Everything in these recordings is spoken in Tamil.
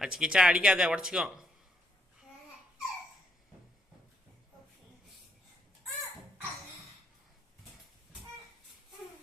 அடிச்சுக்கிச்சா அடிக்காத உடச்சிக்கோ.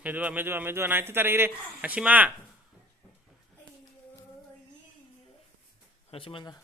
மெதுவா மெதுவா மெதுவா நான் எடுத்து தரேன். இரு அசிமா, அசிமா தான்.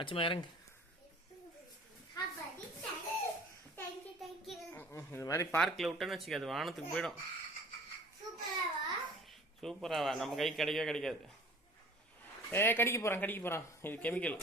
அச்சிமா இறங்கு. இந்த மாதிரி பார்க்கில் விட்டேன்னு வச்சுக்க, அது வானத்துக்கு போயிடும். சூப்பராவா? நம்ம கை கிடைக்கவே கிடைக்காது. கடிக்க போகிறான். இது கெமிக்கல்.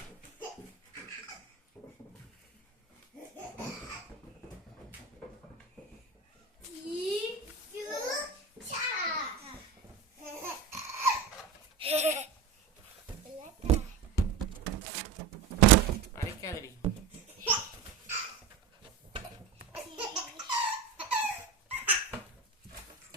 அரைக்காதடி.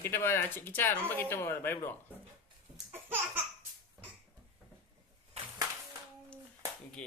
கிட்ட போ கிச்சா, ரொம்ப கிட்ட போகாத, பயப்படுவான்.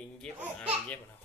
இங்கே போனா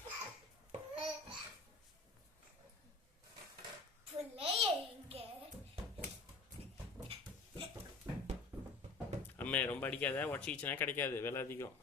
அம்மே ரொம்ப அடிக்காத, உடச்சிக்கிச்சுனா கிடைக்காது, விலை அதிகம்.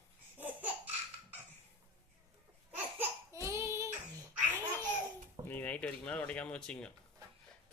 நீ நைட் வரைக்கும் மேலே உடைக்காம வச்சுங்க.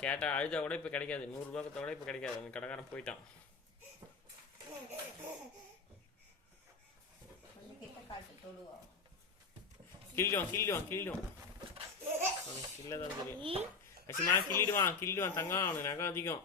கேட்டால் அழுதா கூட இப்போ கிடைக்காது, 100 ரூபா கூட இப்போ கிடைக்காது. அந்த கடைக்காரன் போயிட்டான். கிள்ளிடுவான் கிள்ளதான் தெரியும். அசிமா கிள்ளிடுவான் தங்கம். அவனுக்கு நகம் அதிகம்,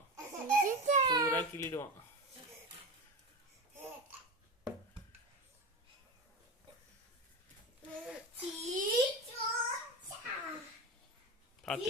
சூறாக கிள்ளிடுவான்.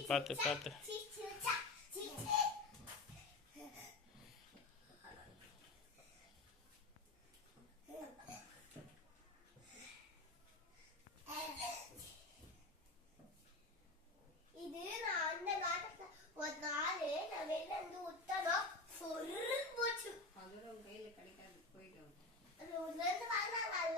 பார்த்து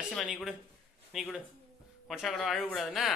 அசிமா, நீ கொடு. வருஷா கூட அழுகக்கூடாதுண்ணா.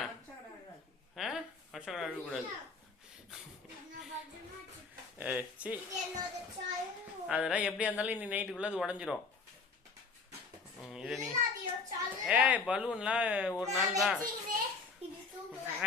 வருஷா கூட அழுகக்கூடாது. அதெல்லாம் எப்படியா இருந்தாலும் நீ நைட்டுக்குள்ள அது உடஞ்சிரும். இது நீ பலூன்லாம் ஒரு நாள் தான்.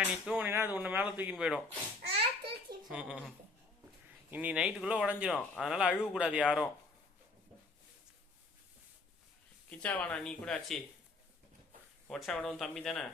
நீ தூங்கினா அது உன்னை மேலே தூக்கின்னு போயிடும். இன்னி நைட்டுக்குள்ளே உடஞ்சிரும். அதனால் அழுகக்கூடாது யாரும். கிச்சா வாண்ணா, நீ கூட ஆச்சு. ஒட்சா விடவும் தம்பி தானே.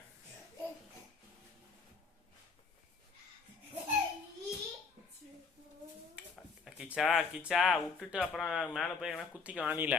கிச்சா விட்டுட்டு அப்புறம் மேலே போய் எங்கன்னா குத்திக்கும் ஆணியில்.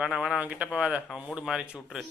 வேணாம் அவன் கிட்ட போவாத, அவன் மூடு மாறிச்சு, விட்டுரு.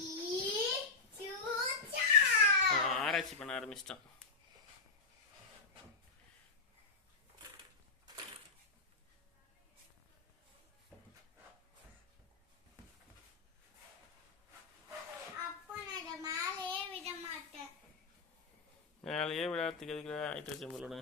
ஆராய்ச்சி பண்ண ஆரம்பிச்சிட்டான். மேலேயே விளையாட்டுக்கு எதுக்கு ஹைட்ரஜன் பலூனு?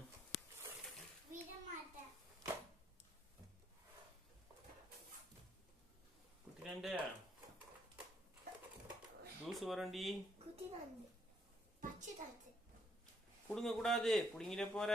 குட்டினாண்டே ஜூஸ் வரண்டி. புடுங்க கூடாது, புடுங்கிட போற.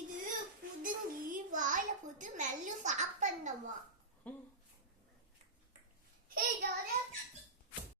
இது புடுங்கி வாயில போட்டு மெல்ல சாப்பிட்டு